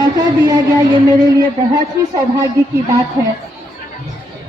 मौका दिया गया, ये मेरे लिए बहुत ही सौभाग्य की बात है।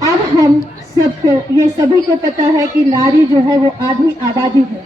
अब हम सबको, ये सभी को पता है कि नारी जो है वो आधी आबादी है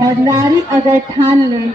और नारी अगर ठान ले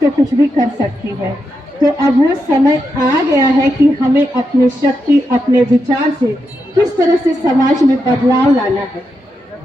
तो कुछ भी कर सकती है। तो अब वो समय आ गया है कि हमें अपनी शक्ति, अपने विचार से किस तरह से समाज में बदलाव लाना है।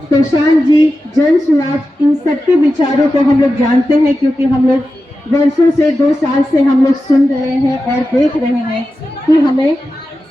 प्रशांत जी, जन सुराज, इन सबके विचारों को हम लोग जानते हैं क्योंकि हम लोग वर्षों से, 2 साल से हम लोग सुन रहे हैं और देख रहे हैं कि हमें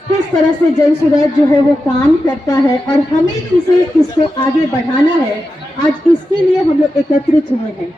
किस तरह से जन सुराज जो है वो काम करता है और हमें किसे इसको आगे बढ़ाना है। आज इसके लिए हम लोग एकत्रित हुए हैं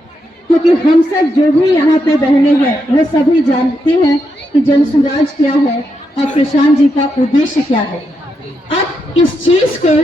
क्योंकि हम सब जो भी यहाँ पे बहने हैं वो सभी जानते हैं कि जन सुराज क्या है और प्रशांत जी का उद्देश्य क्या है। अब इस चीज को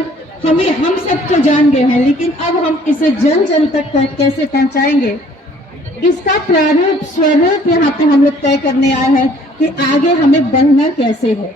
हम सब तो जान गए हैं, लेकिन अब हम इसे जन जन तक कैसे पहुंचाएंगे, इसका प्रारूप स्वरूप यहाँ पे हम लोग तय करने आए हैं कि आगे हमें बढ़ना कैसे है,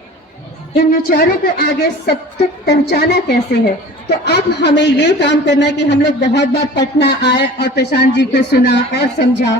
इन विचारों को आगे सब तक पहुंचाना कैसे है। तो अब हमें ये काम करना है कि हम लोग बहुत बार पटना आए और प्रशांत जी को सुना और समझा,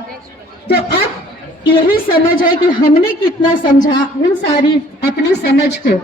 तो अब यही समझ है कि हमने कितना समझा, उन सारी अपनी समझ को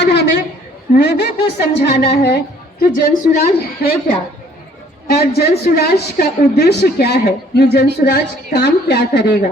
अब हमें लोगों को समझाना है कि जन सुराज है क्या और जन सुराज का उद्देश्य क्या है, ये जन सुराज काम क्या करेगा,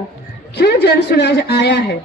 क्यों जन सुराज आया है।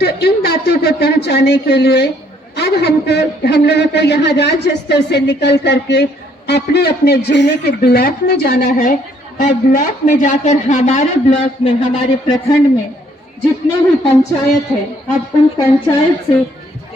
तो इन बातों को पहुंचाने के लिए अब हम लोगों को यहाँ राज्य स्तर से निकल करके अपने अपने जिले के ब्लॉक में जाना है और ब्लॉक में जाकर हमारे ब्लॉक में, हमारे प्रखंड में जितने भी पंचायत है, अब उन पंचायत से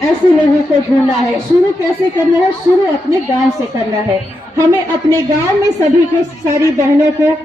ऐसे लोगों को ढूंढना है। शुरू कैसे करना है? शुरू अपने गांव से करना है। हमें अपने गांव में सभी को, सारी बहनों को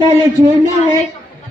पहले जोड़ना है।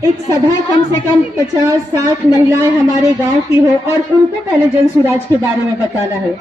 एक सभा कम से कम 50-60 महिलाएं हमारे गांव की हो और उनको पहले जन सुराज के बारे में बताना है।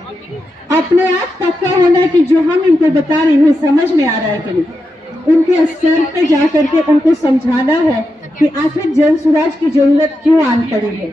अपने आप पक्का होना है कि जो हम इनको बता रहे हैं समझ में आ रहा है कि नहीं। उनके स्तर पे जाकर के उनको समझाना है कि आखिर जन सुराज की जरूरत क्यों आन पड़ी है।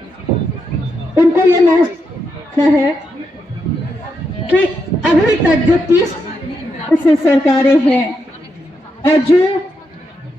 उनको ये महसूस है कि अभी तक जो 30 से सरकारें हैं और जो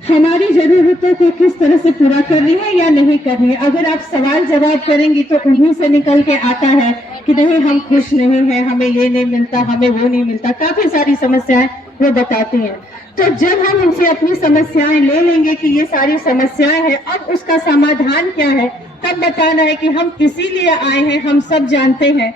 हमारी जरूरतों को किस तरह से पूरा कर रही है या नहीं कर रही है, अगर आप सवाल जवाब करेंगी तो उन्हीं से निकल के आता है कि नहीं, हम खुश नहीं हैं, हमें ये नहीं मिलता, हमें वो नहीं मिलता, काफी सारी समस्याएं वो बताती हैं। तो जब हम उनसे अपनी समस्याएं ले लेंगे कि ये सारी समस्याएं हैं, अब उसका समाधान क्या है, तब बताना है कि हम इसीलिए आए हैं, हम सब जानते हैं।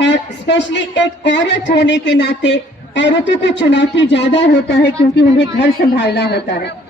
और स्पेशली एक औरत होने के नाते औरतों को चुनौती ज्यादा होता है क्योंकि उन्हें घर संभालना होता है।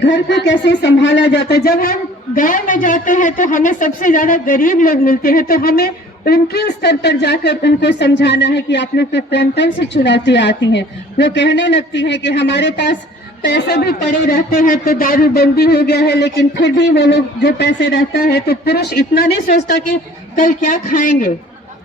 घर को कैसे संभाला जाता है, जब हम गांव में जाते हैं तो हमें सबसे ज्यादा गरीब लोग मिलते हैं, तो हमें उनके स्तर पर जाकर उनको समझाना है कि आप लोग को कौन कौन सी चुनौतियां आती हैं। वो कहने लगती है कि हमारे पास पैसे भी पड़े रहते हैं, तो दारू बंदी हो गया है, लेकिन फिर भी वो लोग जो पैसे रहता है, तो पुरुष इतना नहीं सोचता कि कल क्या खाएंगे,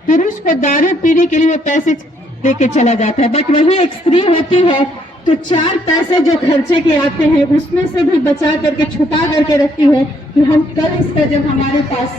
पुरुष को दारू पीने के लिए वो पैसे लेके चला जाता है। बट वही एक स्त्री होती है तो 4 पैसे जो खर्चे के आते हैं उसमें से भी बचा करके, छुपा करके रखती है कि हम कल इसका, जब हमारे पास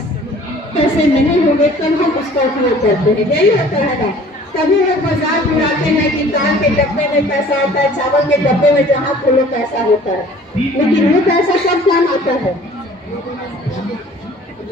पैसे नहीं होंगे तब हम उसका उपयोग करते हैं। यही होता है ना। तभी लोग मजाक उड़ाते हैं कि दाल के डब्बे में पैसा होता है, चावल के डब्बे में जहाँ खोलो पैसा होता है, लेकिन वो पैसा कब काम आता है,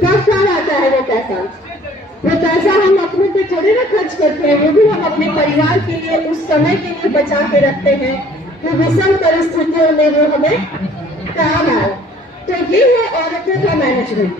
कब काम आता है वो पैसा? वो पैसा हम अपने पे थोड़ी ना खर्च करते हैं, वो भी हम अपने परिवार के लिए, उस समय के लिए बचा के रखते हैं, तो विषम परिस्थितियों में वो हमें काम आए। तो ये है औरतों का मैनेजमेंट।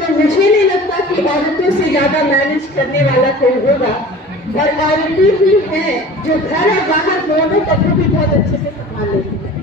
तो मुझे नहीं लगता कि औरतों से ज्यादा मैनेज करने वाला कोई होगा, और औरतें ही हैं जो घर और बाहर दोनों पक्षों भी बहुत अच्छे से संभाल लेती है।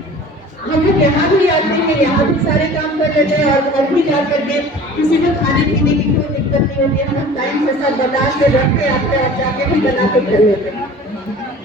हम लोग यहाँ भी आते हैं, यहाँ भी सारे काम कर लेते हैं और घर भी जा करके किसी को खाने पीने की कोई दिक्कत नहीं होती है, हम टाइम से सब बना के रख के आते हैं और जाके भी बना के कर लेते हैं।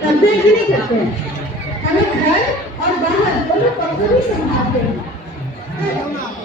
करते हैं कि नहीं करते हैं? हमें घर और बाहर दोनों पक्षों भी संभालते हैं।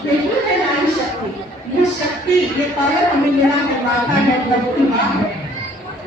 देखो है नारी शक्ति, ये शक्ति, ये पावर हमें यहाँ निर्माता है, प्रभु माँ है,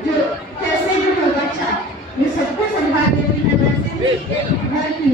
जो कैसे जो बच्चा ये सबको संभाल देती है, वैसे भी एक घर की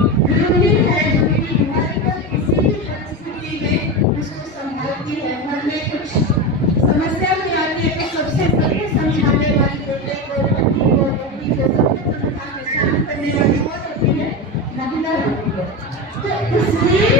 गृहिणी है जो कि घर पर किसी भी परिस्थिति में उसको संभालती है। घर में कुछ समस्या भी आती है तो सबसे पहले समझाने वाली, बेटे को, पति को, पति को, सबको समझा के शांत करने वाली कौन होती है? महिला होती है। तो इसलिए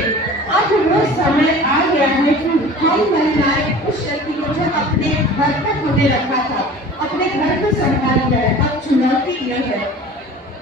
अब वो समय आ गया है कि हम महिलाएं पुरुष शक्ति को जो अपने घर तक होने रखा था, अपने घर को संभाल रहा है। अब चुनौती ये है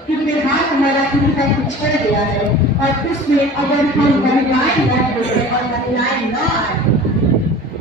कि बिहार हमारा इनका पिछड़ गया है और उसमें अगर हम महिलाएं न बोले और महिलाएं न आए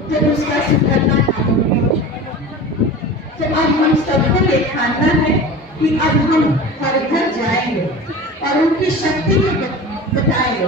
तो उसका सुधरना नामुमकिन है। तो अब हम सबको ये ठानना है कि अब हम हर घर जाएंगे और उनकी शक्ति को बताएंगे।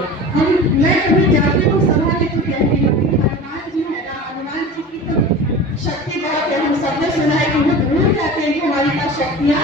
मैं कभी जाती हूँ सभा में तो कहती हूँ हनुमान जी है ना, हनुमान जी की तो शक्ति बहुत है। हम सबने सुना है कि वो भूल जाते हैं कि हमारी पास शक्तियाँ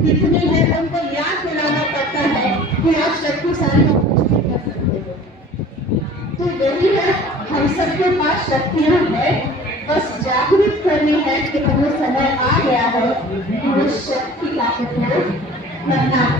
कितनी है, उनको याद दिलाना पड़ता है कि आप शक्तिशाली हो, कुछ भी कर सकते हो। तो यही है, हम सबके पास शक्तियाँ है, बस जागृत करनी है कि अब वो समय आ गया है कि वो शक्ति का उपयोग करना है।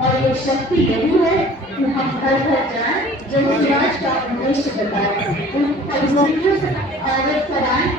और ये शक्ति यही है कि हम घर घर जाएं, जो समाज का उद्देश्य बताएं, उन परिस्थितियों से अवगत कराएं,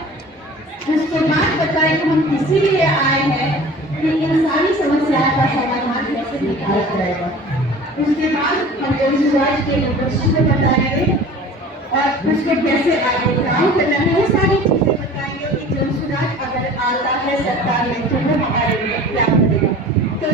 उसके बाद बताएं कि हम इसीलिए आए हैं कि इन सारी समस्याओं का समाधान कैसे निकाला जाएगा। उसके बाद हम समाज के उद्देश्य को बताएंगे और उसको कैसे आगे काम करना है, वो सारी चीजें बताएंगे कि जन सुराज अगर आता है सरकार में तो वो हमारे लिए क्या करेगा। तो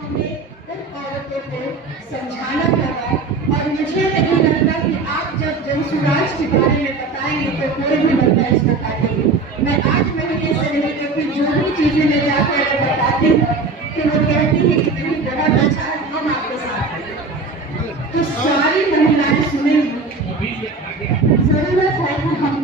हमें उन औरतों को समझाना होगा और मुझे नहीं लगता कि आप जब जन सुराज के बारे में बताएंगे तो कोई भी बंदा इसको काटेगी। मैं 8 महीने से नहीं, क्योंकि जो भी चीजें मैं जाकर बताती हूँ कि वो कहती है कि नहीं बहुत अच्छा है, हम आपके साथ हैं। तो सारी महिलाएं सुनेंगी। जरूरत है कि हम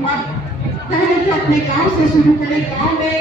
पहले तो अपने गांव से शुरू करें। गांव में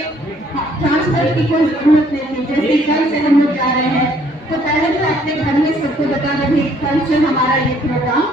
ट्रांसफर की कोई जरूरत नहीं थी। जैसे कल से हम लोग जा रहे हैं तो पहले तो अपने घर में सबको बता दें कल से हमारा ये प्रोग्राम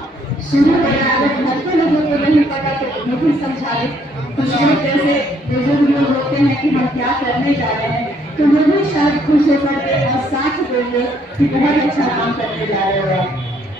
शुरू हो रहा है। अगर घर के लोगों को नहीं पता तो उन्हें भी समझाए। तो जैसे बुजुर्ग लोग होते हैं कि हम क्या करने जा रहे हैं, तो वो भी शायद खुश होकर के और साथ बोलिए कि बहुत अच्छा काम करने जा रहे हो।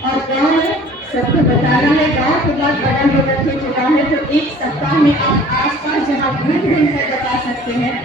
और गाँव में सबको बताना है, गाँव के बाद बड़ा बदल के चुका है तो एक सप्ताह में आप आसपास जहाँ घूम घूम कर बता सकते हैं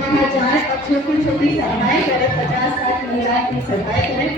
वहाँ जाए और छोटी छोटी सभाएं करें, 50-60 महिलाएं की सभाएं करें।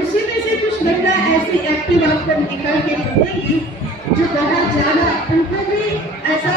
उसी में से कुछ महिला ऐसी एक्टिव आपको निकल के मिलेगी जो बहुत ज्यादा उनको भी ऐसा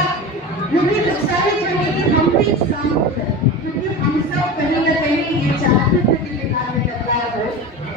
वो भी उत्साहित होंगे कि हम भी इस काम को करें, क्योंकि हम सब कहीं न कहीं ये चाहते थे कि बिहार में बदलाव हो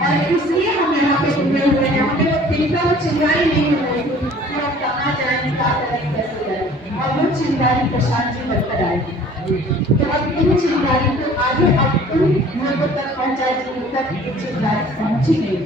और इसलिए हम यहाँ पे जुड़े हुए हैं। हमें वो चिंता चिंगारी नहीं हो रही कि हम कहाँ जाएंगे, क्या करें, कैसे करें, और वो चिंगारी प्रशांत जी बनकर आएगी। तो अब इन चिंगारी को आगे अब उन लोगों तक पहुँचाए जिन तक ये चिंगारी पहुँची नहीं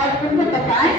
और उनको बताएं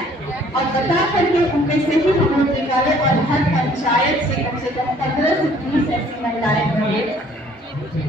और बता करके उनमें से ही हम लोग निकाले और हर पंचायत से कम 15 से 20 ऐसी महिलाएं होंगे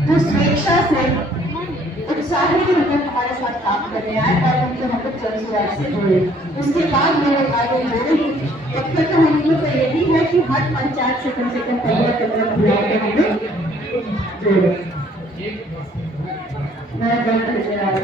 जो स्वेच्छा से उत्साहित होकर हमारे साथ काम करने आए और उनको हम लोग जन सुराज से जोड़े। उसके बाद हम लोग आगे जोड़ेंगे। तब तक तो हम लोग का यही है कि हर पंचायत से कम 15 महिलाओं को हम लोग जोड़े। मैं धन्यवाद।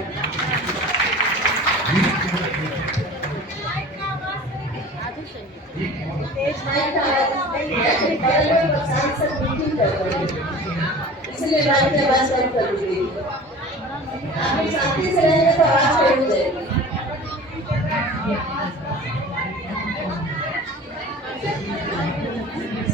इसलिए बात की आवाज कम कर दीजिए। आप शांति से रहेंगे तो आवाज कम हो जाएगी।